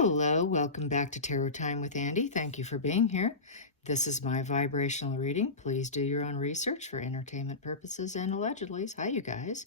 Hello, welcome back to Tarot Time with Andy. Thank you for being here. This is my vibrational reading. Please do your own research for entertainment purposes and allegedly. Hi, you guys.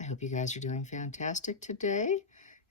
I hope you guys are doing fantastic today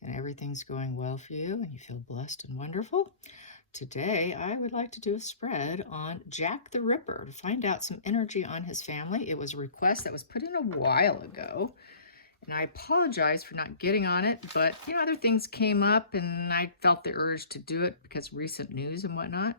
and everything's going well for you and you feel blessed and wonderful. Today, I would like to do a spread on Jack the Ripper to find out some energy on his family. It was a request that was put in a while ago. And I apologize for not getting on it, but other things came up and I felt the urge to do it because of recent news and whatnot.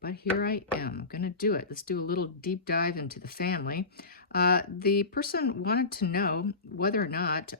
But here I am. I'm going to do it. Let's do a little deep dive into the family. The person wanted to know whether or not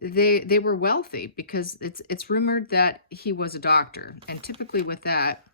they were wealthy because it's rumored that he was a doctor. And typically with that,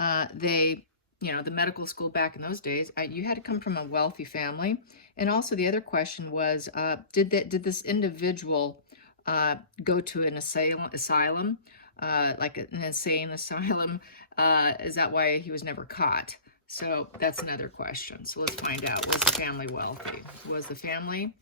the medical school back in those days, you had to come from a wealthy family. And also the other question was, did this individual go to an asylum, like an insane asylum? Is that why he was never caught? So that's another question. So let's find out, was the family wealthy? Was the family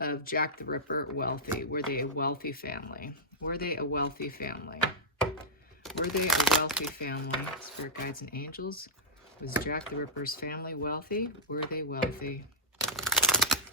of Jack the Ripper wealthy? Were they a wealthy family? Were they a wealthy family? Were they a wealthy family? Spirit guides and angels. Was Jack the Ripper's family wealthy? Were they wealthy?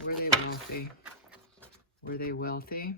Were they wealthy? Were they wealthy?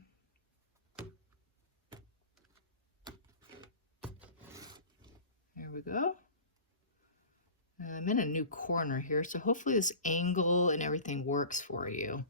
There we go. I'm in a new corner here, so hopefully this angle and everything works for you.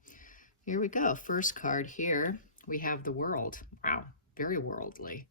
Here we go. First card here, we have the World. Wow, very worldly.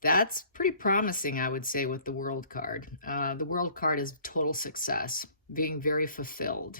That's pretty promising, I would say, with the World card. The World card is total success, being very fulfilled.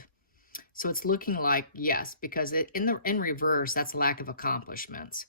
So it's looking like, yes, because in reverse, that's lack of accomplishments.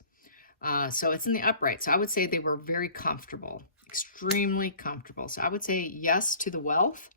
So it's in the upright. So I would say they were very comfortable, extremely comfortable. So I would say yes to the wealth.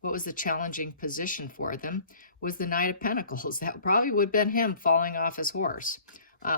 What was the challenging position for them was the Knight of Pentacles. That probably would have been him falling off his horse,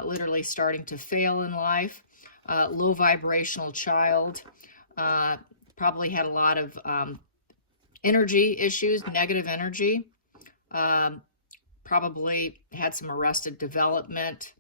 literally starting to fail in life. Low vibrational child, probably had a lot of energy issues, negative energy, probably had some arrested development.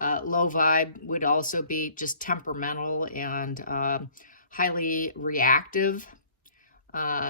Low vibe would also be just temperamental and highly reactive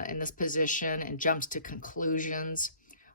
in this position and jumps to conclusions.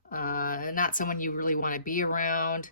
Not someone you really want to be around.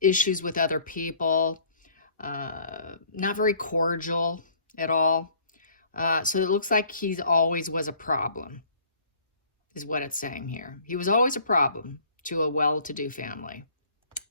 Issues with other people. Not very cordial at all. So it looks like he always was a problem, is what it's saying here. He was always a problem to a well-to-do family.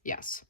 Yes.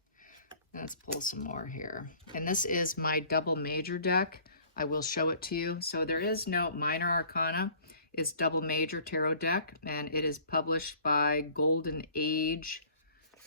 Let's pull some more here. And this is my double major deck. I will show it to you. So there is no minor arcana. It's double major tarot deck, and it is published by Golden Age.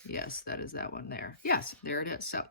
Yes, that is that one there. Yes, there it is. So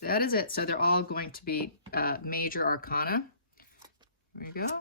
that is it. So they're all going to be major arcana. There we go.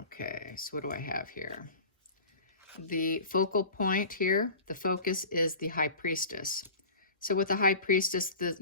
Okay, so what do I have here? The focal point here, the focus is the High Priestess. So with the High Priestess, the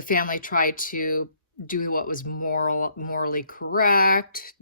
family tried to do what was morally correct,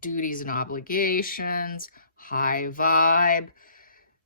duties and obligations, high vibe.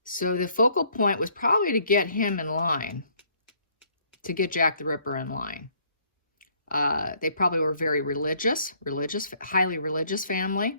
So the focal point was probably to get him in line, to get Jack the Ripper in line. They probably were very religious, highly religious family,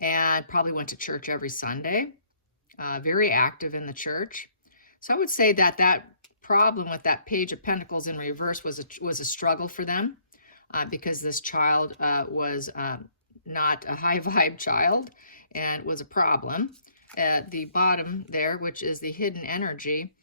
and probably went to church every Sunday, very active in the church. So I would say that problem with that Page of Pentacles in reverse was a struggle for them, because this child was not a high vibe child and was a problem. At the bottom there, which is the hidden energy,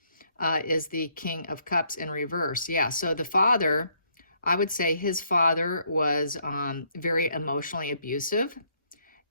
is the King of Cups in reverse. Yeah, so the father, I would say his father was very emotionally abusive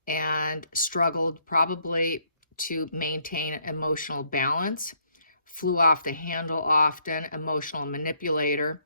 and struggled probably to maintain emotional balance, flew off the handle often, emotional manipulator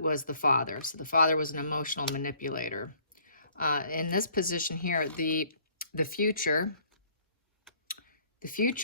was the father. So the father was an emotional manipulator. In this position here, the future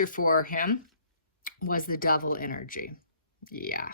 for him was the Devil energy. Yeah.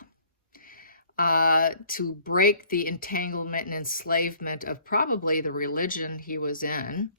To break the entanglement and enslavement of probably the religion he was in,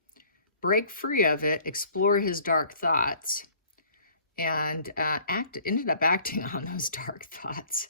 break free of it, explore his dark thoughts, and ended up acting on those dark thoughts.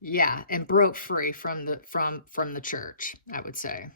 Yeah, and broke free from the church, I would say.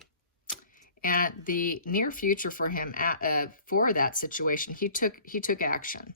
And the near future for him, for that situation, he took action.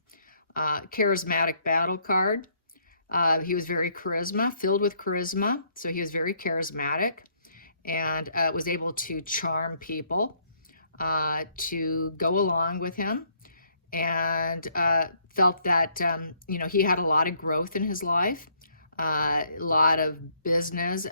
Charismatic battle card. He was very filled with charisma, so he was very charismatic, and was able to charm people to go along with him, and felt that he had a lot of growth in his life, a lot of business.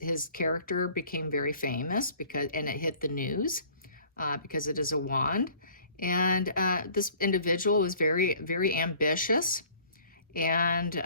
His character became very famous and it hit the news because it is a wand. And this individual was very, very ambitious, and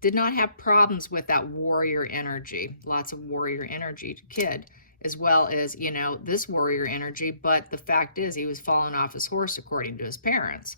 did not have problems with that warrior energy. Lots of warrior energy kid, as well as this warrior energy. But the fact is, he was falling off his horse according to his parents,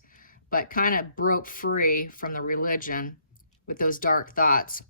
but kind of broke free from the religion with those dark thoughts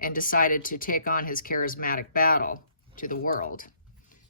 and decided to take on his charismatic battle to the world,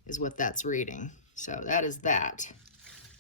is what that's reading. So that is that.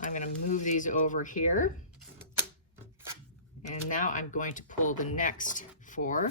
I'm going to move these over here. And now I'm going to pull the next 4.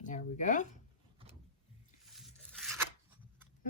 There we go.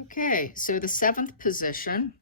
Okay, so the 7th position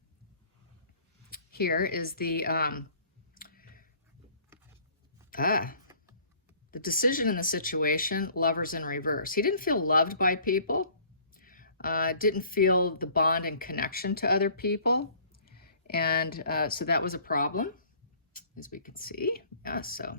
here is the decision in the situation, lovers in reverse. He didn't feel loved by people, didn't feel the bond and connection to other people, and so that was a problem, as we can see. Yeah, so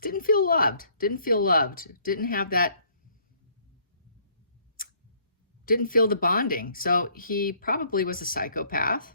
didn't feel loved, didn't have that, didn't feel the bonding. So he probably was a psychopath,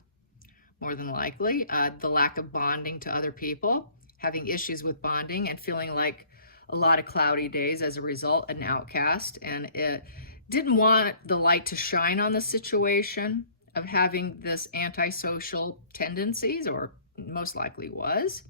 more than likely. The lack of bonding to other people, having issues with bonding, and feeling like a lot of cloudy days as a result, an outcast, and it didn't want the light to shine on the situation of having this antisocial tendencies, or most likely was,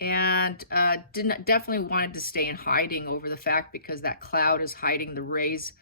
and definitely wanted to stay in hiding over the fact, because that cloud is hiding the rays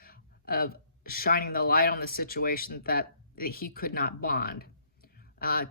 of shining the light on the situation, that he could not bond,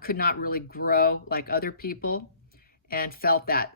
could not really grow like other people, and felt that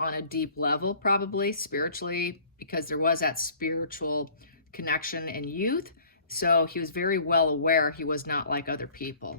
on a deep level, probably spiritually, because there was that spiritual connection in youth. So he was very well aware he was not like other people.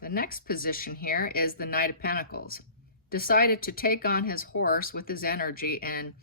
The next position here is the Knight of Pentacles. Decided to take on his horse with his energy and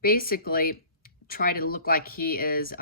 basically try to look like he is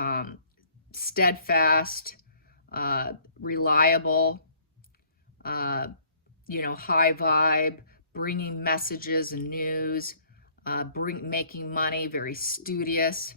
steadfast, reliable, high vibe, bringing messages and news, making money, very studious,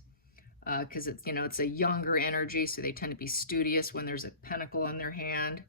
because it's a younger energy, so they tend to be studious when there's a pentacle in their hand,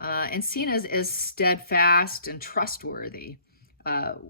and seen as steadfast and trustworthy.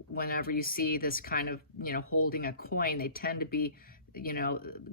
Whenever you see this kind of, holding a coin, they tend to be,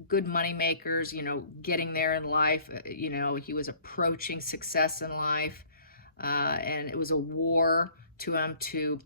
good money makers, getting there in life. He was approaching success in life, and it was a war to him to,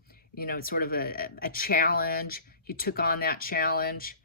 sort of a challenge. He took on that challenge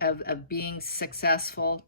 of being successful,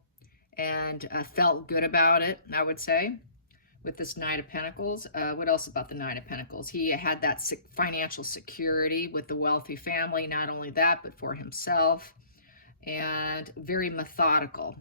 and felt good about it, I would say, with this Knight of Pentacles. What else about the Knight of Pentacles? He had that financial security with the wealthy family, not only that, but for himself, and very methodical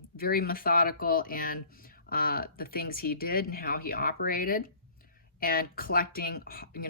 in the things he did and how he operated, and collecting,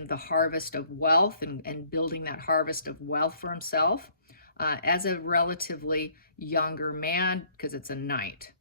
the harvest of wealth, and building that harvest of wealth for himself as a relatively younger man, because it's a knight.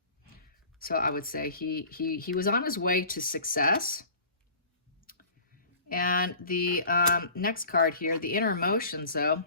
So I would say he was on his way to success. And the next card here, the inner emotions, though,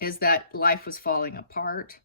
is that life was falling apart.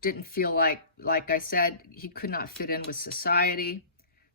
Didn't feel like I said, he could not fit in with society,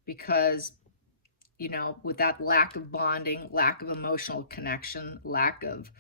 because, with that lack of bonding, lack of emotional connection, lack of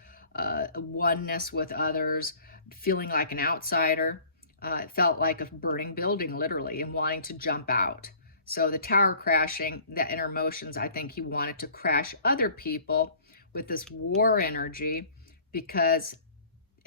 oneness with others, feeling like an outsider. It felt like a burning building, literally, and wanting to jump out. So the tower crashing, the inner emotions, I think he wanted to crash other people with this war energy, because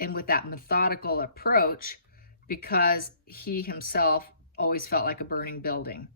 and with that methodical approach, because he himself always felt like a burning building,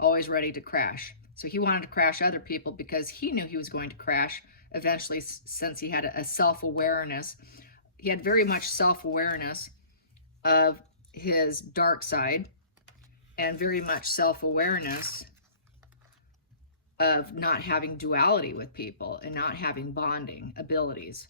always ready to crash. So he wanted to crash other people because he knew he was going to crash eventually, since he had a self-awareness. He had very much self-awareness of his dark side, and very much self-awareness of not having duality with people and not having bonding abilities.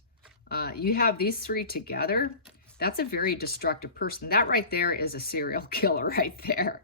You have these three together, that's a very destructive person. That right there is a serial killer right there.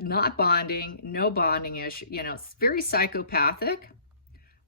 Not bonding, no bonding issue. You know, it's very psychopathic.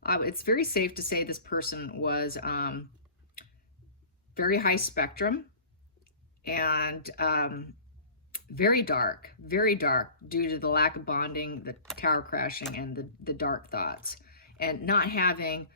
It's very safe to say this person was very high spectrum, and very dark due to the lack of bonding, the tower crashing, and the dark thoughts, and not having,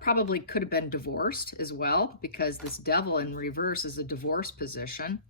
probably could have been divorced as well, because this devil in reverse is a divorce position.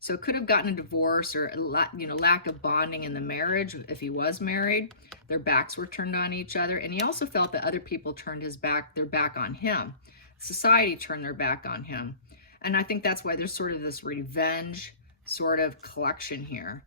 So could have gotten a divorce, or lack of bonding in the marriage. If he was married, their backs were turned on each other, and he also felt that other people turned their back on him. Society turned their back on him, and I think that's why there's sort of this revenge sort of collection here,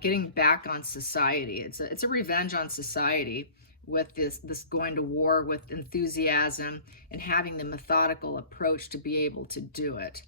getting back on society. It's a revenge on society, with this going to war with enthusiasm and having the methodical approach to be able to do it,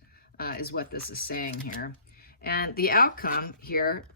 is what this is saying here. And the outcome here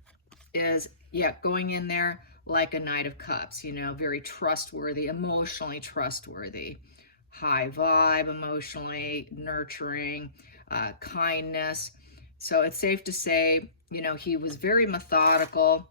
is, yeah, going in there like a Knight of Cups, very trustworthy, emotionally trustworthy, high vibe, emotionally nurturing, kindness. So it's safe to say, he was very methodical,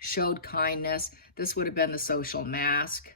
showed kindness. This would have been the social mask,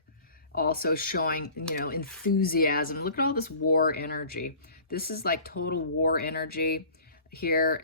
also showing, enthusiasm. Look at all this war energy. This is like total war energy here,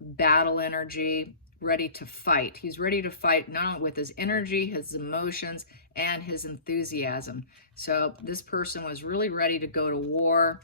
battle energy, ready to fight. He's ready to fight, not only with his energy, his emotions, and his enthusiasm. So this person was really ready to go to war,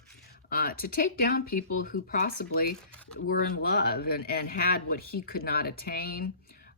to take down people who possibly were in love and had what he could not attain,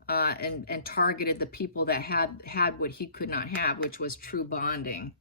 and targeted the people that had what he could not have, which was true bonding.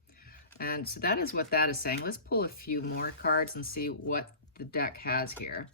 And so that is what that is saying. Let's pull a few more cards and see what the deck has here.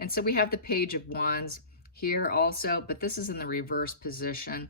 And so we have the Page of Wands here also, but this is in the reverse position.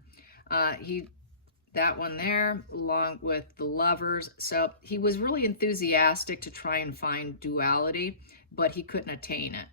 That one there, along with the Lovers. So he was really enthusiastic to try and find duality, but he couldn't attain it.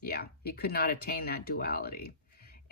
Yeah, he could not attain that duality.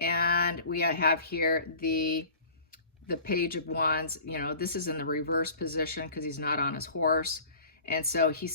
And we have here the Page of Wands. This is in the reverse position because he's not on his horse. And so he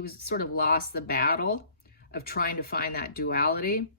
was sort of lost the battle of trying to find that duality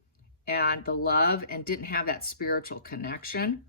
and the love, and didn't have that spiritual connection.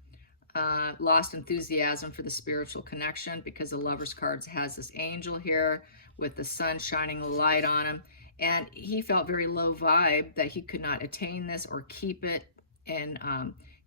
Lost enthusiasm for the spiritual connection, because the Lovers cards has this angel here with the sun shining a light on him, and he felt very low vibe that he could not attain this or keep it and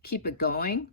keep it going.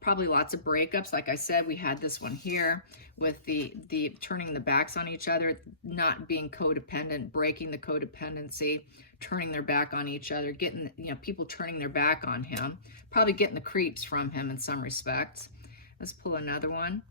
Probably lots of breakups. Like I said, we had this one here with the turning the backs on each other, not being codependent, breaking the codependency, turning their back on each other, getting, people turning their back on him, probably getting the creeps from him in some respects. Let's pull another one.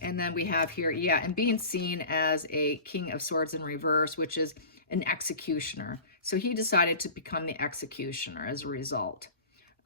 And then we have here, yeah, and being seen as a King of Swords in reverse, which is an executioner. So he decided to become the executioner as a result.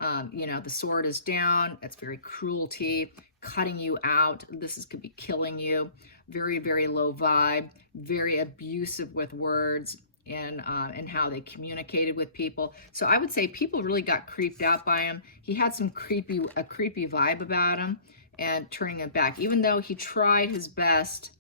The sword is down. That's very cruelty, cutting you out. Could be killing you. Very, very low vibe, very abusive with words and how they communicated with people. So I would say people really got creeped out by him. He had a creepy vibe about him, and turning him back, even though he tried his best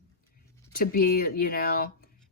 to be,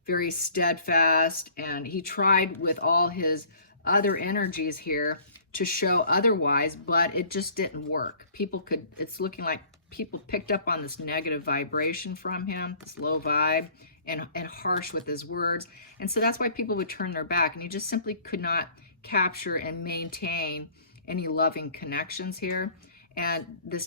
very steadfast, and he tried with all his other energies here to show otherwise, but it just didn't work. It's looking like people picked up on this negative vibration from him, this low vibe, and harsh with his words. And so that's why people would turn their back, and he just simply could not capture and maintain any loving connections here. And this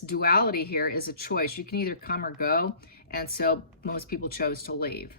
duality here is a choice. You can either come or go. And so most people chose to leave,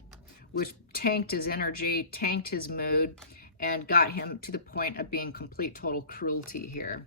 which tanked his energy, tanked his mood, and got him to the point of being complete, total cruelty here.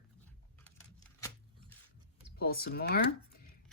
Let's pull some more.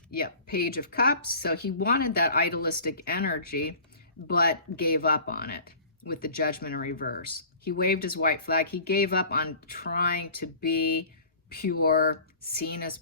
Yep, Page of Cups. So he wanted that idealistic energy, but gave up on it, with the Judgment in reverse. He waved his white flag. He gave up on trying to be pure, seen as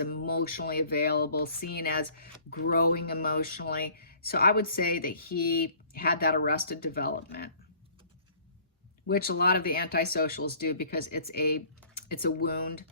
emotionally available, seen as growing emotionally. So I would say that he had that arrested development, which a lot of the antisocials do, because it's a wound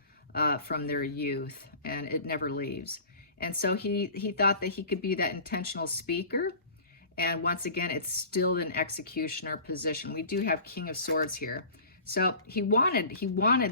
from their youth, and it never leaves. And so he thought that he could be that intentional speaker. And once again, it's still an executioner position. We do have King of Swords here. So he wanted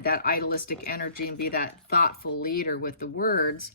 that idealistic energy and be that thoughtful leader with the words,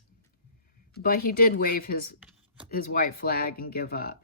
but he did wave his white flag and give up.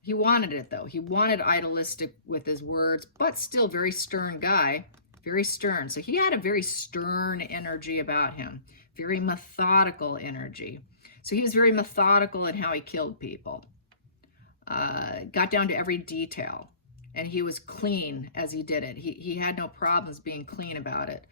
He wanted it, though. He wanted idealistic with his words, but still very stern guy, very stern. So he had a very stern energy about him, very methodical energy. So he was very methodical in how he killed people. Got down to every detail, and he was clean as he did it. He had no problems being clean about it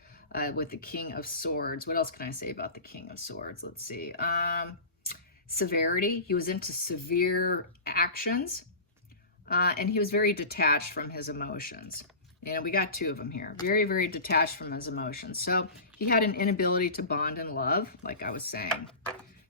with the King of Swords. What else can I say about the King of Swords? Let's see. Severity. He was into severe actions, and he was very detached from his emotions. You know, we got two of them here. Very, very detached from his emotions. So he had an inability to bond in love, like I was saying.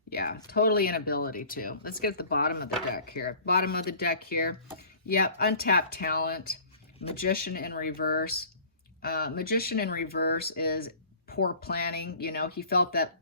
Yeah, totally inability to. Let's get at the bottom of the deck here. Bottom of the deck here. Yep, untapped talent. Magician in reverse. Magician in reverse is poor planning. You know, he felt that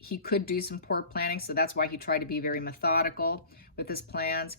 he could do some poor planning, so that's why he tried to be very methodical with his plans.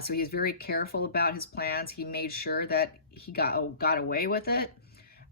So he's very careful about his plans. He made sure that he got away with it.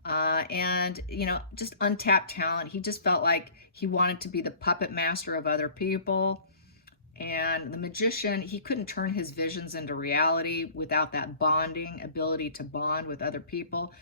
And, you know, just untapped talent. He just felt like he wanted to be the puppet master of other people. And the magician, he couldn't turn his visions into reality without that bonding ability to bond with other people.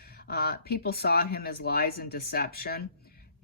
People saw him as lies and deception,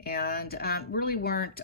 and really weren't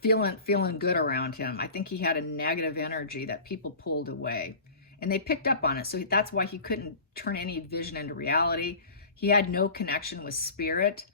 feeling good around him. I think he had a negative energy that people pulled away, and they picked up on it. So that's why he couldn't turn any vision into reality. He had no connection with spirit.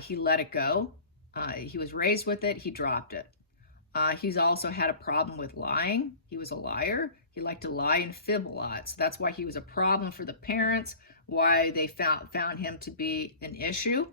He let it go. He was raised with it. He dropped it. He's also had a problem with lying. He was a liar. He liked to lie and fib a lot. So that's why he was a problem for the parents, why they found him to be an issue.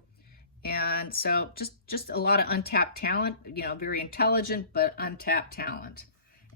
And so just a lot of untapped talent, you know, very intelligent, but untapped talent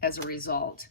as a result.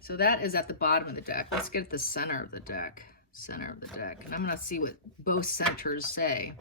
So that is at the bottom of the deck. Let's get at the center of the deck. Center of the deck. And I'm going to see what both centers say.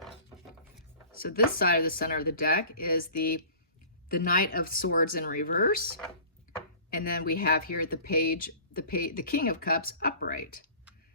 So this side of the center of the deck is the Knight of Swords in reverse. And then we have here the King of Cups upright.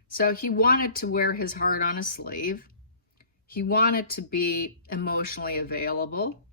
So he wanted to wear his heart on his sleeve. He wanted to be emotionally available.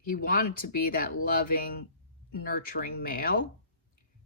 He wanted to be that loving, nurturing male,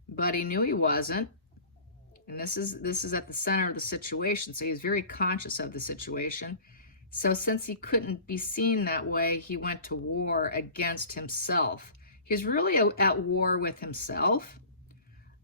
but he knew he wasn't. And this is at the center of the situation. So he's very conscious of the situation. So since he couldn't be seen that way, he went to war against himself. He was really at war with himself.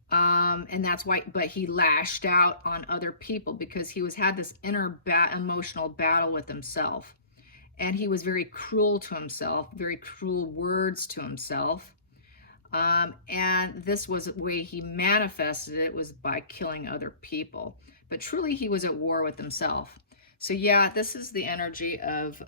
And that's why, but he lashed out on other people because he had this inner emotional battle with himself. And he was very cruel to himself, very cruel words to himself. And this was the way he manifested it, was by killing other people. But truly he was at war with himself. So yeah, this is the energy of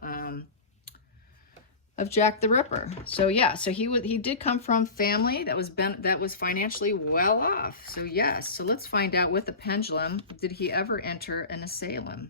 Jack the Ripper. So yeah, so he did come from family that was financially well off. So yes, so let's find out with the pendulum, did he ever enter an asylum?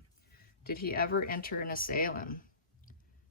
Did he ever enter an asylum?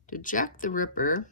Did Jack the Ripper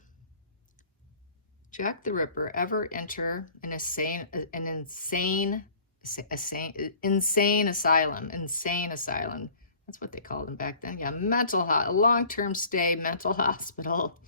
ever enter an insane asylum? Insane asylum. That's what they called them back then. Yeah, long-term stay mental hospital.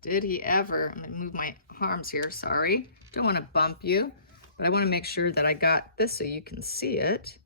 Did he ever? I'm going to move my arms here. Sorry. Don't want to bump you, but I want to make sure that I got this so you can see it.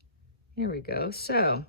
Here we go. So,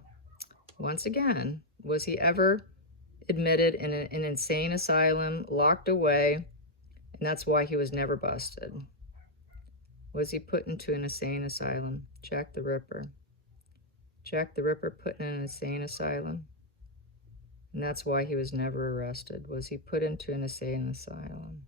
once again, was he ever admitted in an insane asylum, locked away, and that's why he was never busted? Was he put into an insane asylum? Jack the Ripper. Jack the Ripper put in an insane asylum, and that's why he was never arrested. Was he put into an insane asylum?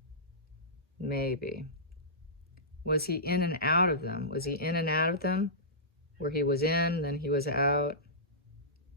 Maybe. Was he in and out of them? Was he in and out of them? Where he was in, then he was out,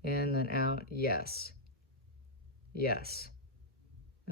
in, then out? Yes. Yes.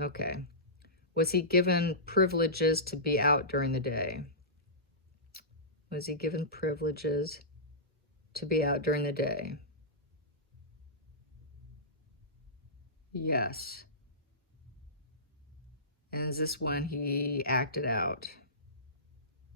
Okay. Was he given privileges to be out during the day? Was he given privileges to be out during the day? Yes. And is this when he acted out?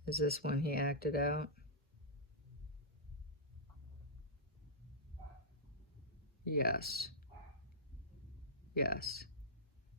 Is this when he acted out? Yes. Yes.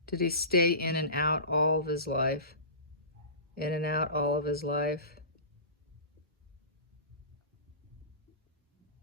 Did he stay in and out all of his life? In and out all of his life?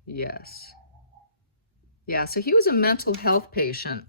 Yes. Yeah, so he was a mental health patient.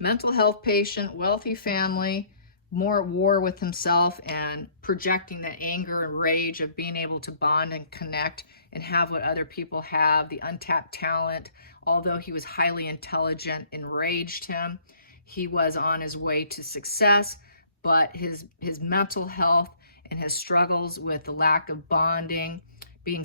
Mental health patient, wealthy family, more at war with himself and projecting that anger and rage of being able to bond and connect and have what other people have, the untapped talent. Although he was highly intelligent, enraged him. He was on his way to success, but his mental health and his struggles with the lack of bonding, being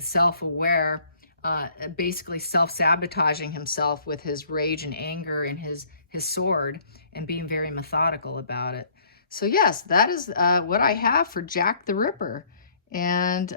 self-aware, basically self-sabotaging himself with his rage and anger and his sword, and being very methodical about it. So yes, that is what I have for Jack the Ripper. And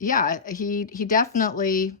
yeah, he definitely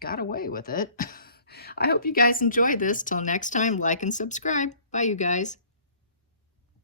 got away with it. I hope you guys enjoyed this. Till next time, like and subscribe. Bye, you guys.